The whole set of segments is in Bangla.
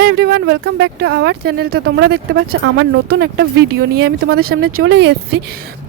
Hello everyone, welcome back to our channel. তো তোমরা দেখতে পাচ্ছ আমার নতুন একটা ভিডিও নিয়ে আমি তোমাদের সামনে চলেই এসেছি।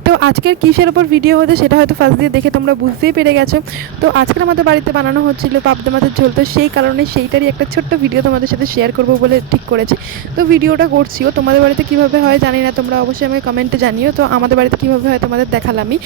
তো আজকের কিসের ওপর ভিডিও হচ্ছে সেটা হয়তো ফার্স্ট দিয়ে দেখে তোমরা বুঝতেই পেরে গেছো। তো আজকের আমাদের বাড়িতে বানানো হচ্ছিল পাবদা মাছের ঝোল। তো সেই কারণে সেইটারই একটা ছোট্ট ভিডিও তোমাদের সাথে শেয়ার করবো বলে ঠিক করেছি। তো ভিডিওটা করছিও, তোমাদের বাড়িতে কীভাবে হয় জানি না, তোমরা অবশ্যই আমাকে কমেন্টে জানিও। তো আমাদের বাড়িতে কীভাবে হয় তোমাদের দেখালামই।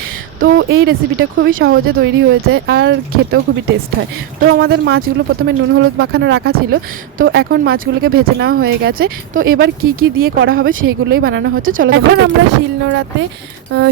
তো এই রেসিপিটা খুবই সহজে তৈরি হয়ে যায় আর খেতেও খুবই টেস্ট হয়। তো আমাদের মাছগুলো প্রথমে নুন হলুদ মাখানো রাখা ছিল, তো এখন মাছগুলোকে ভেজে নেওয়া হয়ে গেছে। তো এবার কি কি দিয়ে করা হবে সেইগুলোই বানানো হচ্ছে। চলো এখন আমরা শিলনোড়াতে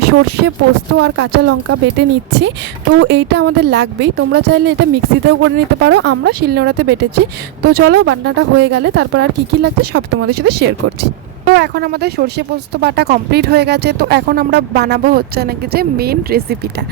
সর্ষে পোস্ত আর কাঁচা লঙ্কা বেটে নিচ্ছি। তো এইটা আমাদের লাগবেই, তোমরা চাইলে এটা মিক্সিতেও করে নিতে পারো, আমরা শিলনোড়াতে বেটেছি। তো চলো বাটনাটা হয়ে গেলে তারপর আর কী কী লাগছে সব তোমাদের সাথে শেয়ার করছি। তো এখন আমাদের সর্ষে পোস্ত বাটা কমপ্লিট হয়ে গেছে। তো এখন আমরা বানাবো হচ্ছে নাকি যে মেন রেসিপিটা।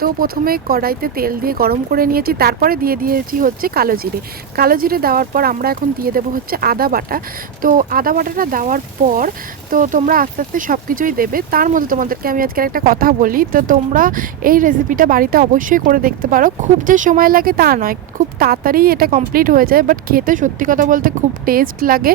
তো প্রথমে কড়াইতে তেল দিয়ে গরম করে নিয়েছি, তারপরে দিয়ে দিয়েছি হচ্ছে কালো জিরে। কালো জিরে দেওয়ার পর আমরা এখন দিয়ে দেবো হচ্ছে আদা বাটা। তো আদা বাটাটা দেওয়ার পর তো তোমরা আস্তে আস্তে সব কিছুই দেবে। তার মধ্যে তোমাদেরকে আমি আজকের একটা কথা বলি, তো তোমরা এই রেসিপিটা বাড়িতে অবশ্যই করে দেখতে পারো। খুব যে সময় লাগে তা নয়, খুব তাড়াতাড়ি এটা কমপ্লিট হয়ে যায়, বাট খেতে সত্যি কথা বলতে খুব টেস্ট লাগে।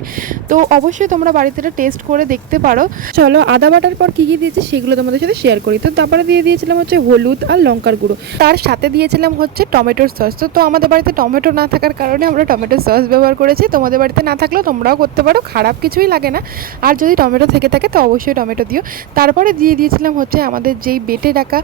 তো অবশ্যই তোমরা বাড়িতে এটা টেস্ট করে দেখতে পারো। চলো আদা বাটার পর কী কী দিয়েছি সেগুলো তোমাদের সাথে শেয়ার করি। তো তারপরে দিয়ে দিয়েছিলাম হচ্ছে হলুদ আর লঙ্কার গুঁড়ো, তার সাথে দিয়েছিলাম হচ্ছে টমেটোর সস। তো আমাদের বাড়িতে টমেটো না থাকার কারণে আমরা টমেটোর সস ব্যবহার করেছি। তোমাদের বাড়িতে না থাকলেও তোমরাও করতে পারো, খারাপ কিছুই লাগে না। আর যদি টমেটো থেকে থাকে তো অবশ্যই টমেটো দিও। তারপরে দিয়ে দিয়েছিলাম হচ্ছে আমাদের যেই বেটে রাখা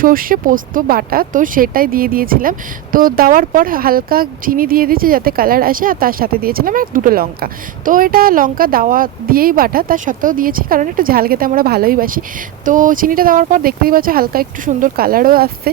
সর্ষে পোস্ত বাটা, তো সেটাই দিয়ে দিয়েছিলাম। তো দেওয়ার পর হালকা চিনি দিয়ে দিয়েছি যাতে কালার আসে, আর তার সাথে দিয়েছিলাম এক দুটো লঙ্কা। তো এটা লঙ্কা দেওয়া দিয়েই বাটা, তার সত্ত্বেও দিয়েছি কারণ একটু ঝাল খেতে আমরা ভালোই বাসি। তো চিনিটা দেওয়ার পর দেখতেই পাচ্ছ হালকা একটু সুন্দর কালারও আসছে।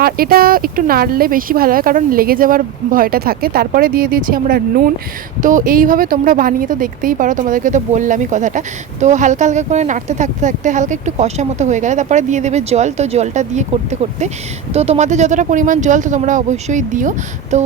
আর এটা একটু নাড়লে বেশি ভালো হয় কারণ লেগে যাওয়ার ভয়টা থাকে। তারপরে দিয়ে দিয়েছি আমরা নুন। তো এইভাবে তোমরা বানিয়ে তো দেখতেই পারো, তোমাদেরকে তো বললামই কথাটা। তো হালকা হালকা করে নাড়তে থাকতে থাকতে হালকা একটু কষা মতো হয়ে গেলে তারপরে দিয়ে দেবে জল। তো জলটা দিয়ে করতে করতে তো তোমাদের যতটা পরিমাণ জল তো তোমরা অবশ্যই দিও। তো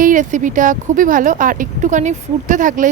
এই রেসিপিটা খুবই ভালো, আর একটুখানি ফুটতে থাকলে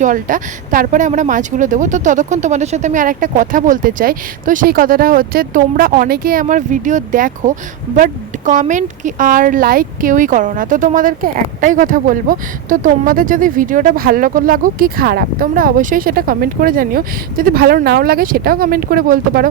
জলটা তারপরে আমরা মাছগুলো দেবো। তো ততক্ষণ তোমাদের সাথে আমি আর একটা কথা বলতে চাই। তো সেই কথাটা হচ্ছে, তোমরা অনেকেই আমার ভিডিও দেখো বাট কমেন্ট আর লাইক কেউই করো না। তো তোমাদেরকে একটাই কথা বলবো, তো তোমাদের যদি ভিডিওটা ভালো লাগুক কি খারাপ তোমরা অবশ্যই সেটা কমেন্ট করে জানিও। যদি ভালো নাও লাগে সেটাও কমেন্ট করে বলতে পারো।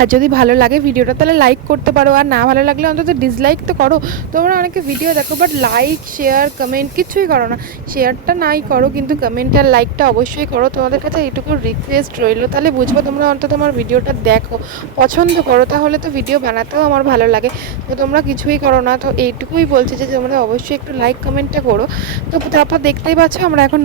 আর যদি ভালো লাগে ভিডিওটা তাহলে লাইক করতে পারো, আর না ভালো লাগলে অন্তত ডিসলাইক তো করো। তোমরা অনেকে ভিডিও দেখো বাট লাইক শেয়ার কমেন্ট কিছুই করো না। শেয়ারটা নাই করো কিন্তু কমেন্ট আর লাইকটা অবশ্যই করো। তোমাদের কাছে এইটুকু রিকোয়েস্ট রইলো, তাহলে বুঝবো তোমরা অন্তত আমার ভিডিওটা দেখো, পছন্দ করো, তাহলে তো ভিডিও বানাতেও আমার ভালো লাগে। তো তোমরা কিছুই করো না, তো এইটুকুই বলছি যে তোমরা অবশ্যই একটু লাইক কমেন্টটা করো। তো তারপর দেখতেই পাচ্ছ আমরা এখন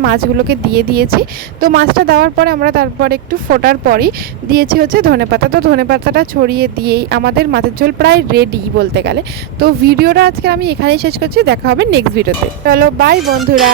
মাছগুলোকে দিয়ে দিয়েছি। তো মাছটা দেওয়ার পরে আমরা তারপর একটু ফোটার পরই দিয়েছি হচ্ছে ধনেপাতা। তো ধনেপাতাটা ছড়িয়ে দিয়েই আমাদের মাছের ঝোল প্রায় রেডি বলতে গেলে। তো ভিডিওটা আজকে আমি এখানেই শেষ করছি, দেখা হবে নেক্সট ভিডিওতে। চলো বাই বন্ধুরা।